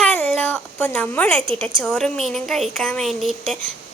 Hello, അപ്പോൾ നമ്മൾ എത്തിയിട്ട് ചോറും മീനും കഴിക്കാൻ വേണ്ടിയിട്ട്.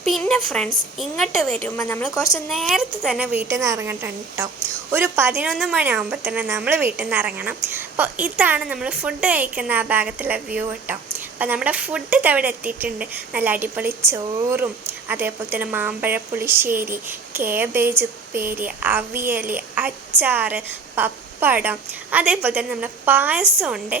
പിന്നെ ഫ്രണ്ട്സ്, ഇങ്ങോട്ട് വരുമ്പോൾ നമ്മൾ കുറച്ച് നേരത്തെ തന്നെ വീട്ടിൽ നിന്ന് ഇറങ്ങണം കേട്ടോ. ഒരു 11 മണിയാകുമ്പോൾ തന്നെ നമ്മൾ വീട്ടിൽ നിന്ന് ഇറങ്ങണം. അപ്പോൾ ഇതാണ് നമ്മൾ ഫുഡ് കഴിക്കുന്ന ആ ഭാഗത്തുള്ള വ്യൂ കേട്ടോ. അപ്പോൾ നമ്മുടെ ഫുഡ് ഇതവിടെ എത്തിയിട്ടുണ്ട്. നല്ല അടിപൊളി ചോറും അതേപോലെ തന്നെ മാമ്പഴ പുളിശ്ശേരി, കേബേജ് ഉപ്പേരി, അവിയൽ, അച്ചാർ, പപ്പടം, അതേപോലെ തന്നെ നമ്മുടെ പായസമുണ്ട്.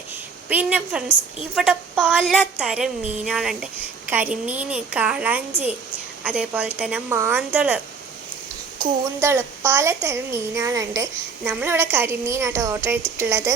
പിന്നെ ഫ്രണ്ട്സ്, ഇവിടെ പലതരം മീനുകളുണ്ട്. കരിമീൻ, കാളാഞ്ചി, അതേപോലെ തന്നെ മാന്തൾ, കൂന്തൾ, പലതരം മീനുകളുണ്ട്. നമ്മളിവിടെ കരിമീനായിട്ട് ഓർഡർ ചെയ്തിട്ടുള്ളത്.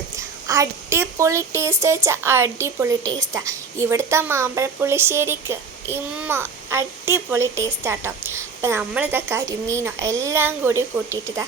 അടിപൊളി ടേസ്റ്റ് വെച്ചാൽ അടിപൊളി ടേസ്റ്റാണ്. ഇവിടുത്തെ മാമ്പഴപ്പുളിശ്ശേരിക്ക് അടിപൊളി ടേസ്റ്റാട്ടോ. അപ്പോൾ നമ്മളിതാ കരിമീനോ എല്ലാം കൂടി കൂട്ടിയിട്ട്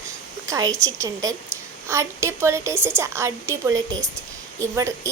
കഴിച്ചിട്ടുണ്ട്. അടിപൊളി ടേസ്റ്റ് വെച്ചാൽ അടിപൊളി ടേസ്റ്റ്.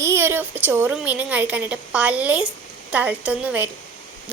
ഈ ഒരു ചോറും മീനും കഴിക്കാനായിട്ട് പല സ്ഥലത്തുനിന്ന്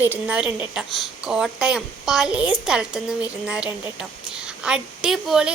വരുന്നവരുണ്ട് കേട്ടോ. കോട്ടയം പല സ്ഥലത്തുനിന്ന് വരുന്നവരുണ്ട് കേട്ടോ. അടിപൊളി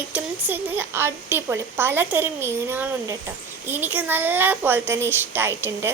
ഐറ്റംസ് അടിപൊളി പലതരം മീനുകളുണ്ട് കേട്ടോ. എനിക്ക് നല്ല പോലെ തന്നെ ഇഷ്ടമായിട്ടുണ്ട്.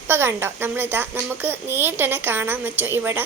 ഇപ്പോൾ കണ്ടോ, നമുക്ക് നേരിട്ട് തന്നെ കാണാൻ പറ്റും ഇവിടെ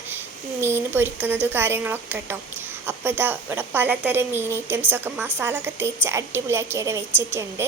മീൻ പൊരിക്കുന്നത് കാര്യങ്ങളൊക്കെ കേട്ടോ. അപ്പോൾ ഇവിടെ പലതരം മീൻ ഐറ്റംസൊക്കെ മസാല ഒക്കെ തേച്ച് അടിപൊളിയാക്കിയിട്ട് വെച്ചിട്ടുണ്ട്.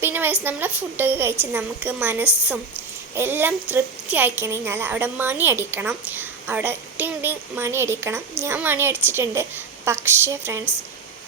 പിന്നെ നമ്മുടെ ഫുഡൊക്കെ കഴിച്ച് നമുക്ക് മനസ്സും എല്ലാം തൃപ്തിയാക്കി കഴിഞ്ഞാൽ അവിടെ മണി അടിക്കണം. അവിടെ ടിങ് ടിങ് മണി അടിക്കണം. ഞാൻ മണി അടിച്ചിട്ടുണ്ട്. പക്ഷേ ഫ്രണ്ട്സ്,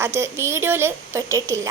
അത് വീഡിയോയിൽ പെട്ടിട്ടില്ല.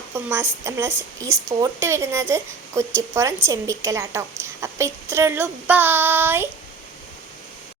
അപ്പം നമ്മൾ ഈ സ്പോട്ട് വരുന്നത് കുറ്റിപ്പുറം ചെമ്പിക്കലാട്ടോ. അപ്പോൾ ഇത്രയേ ഉള്ളൂ. ബായ്.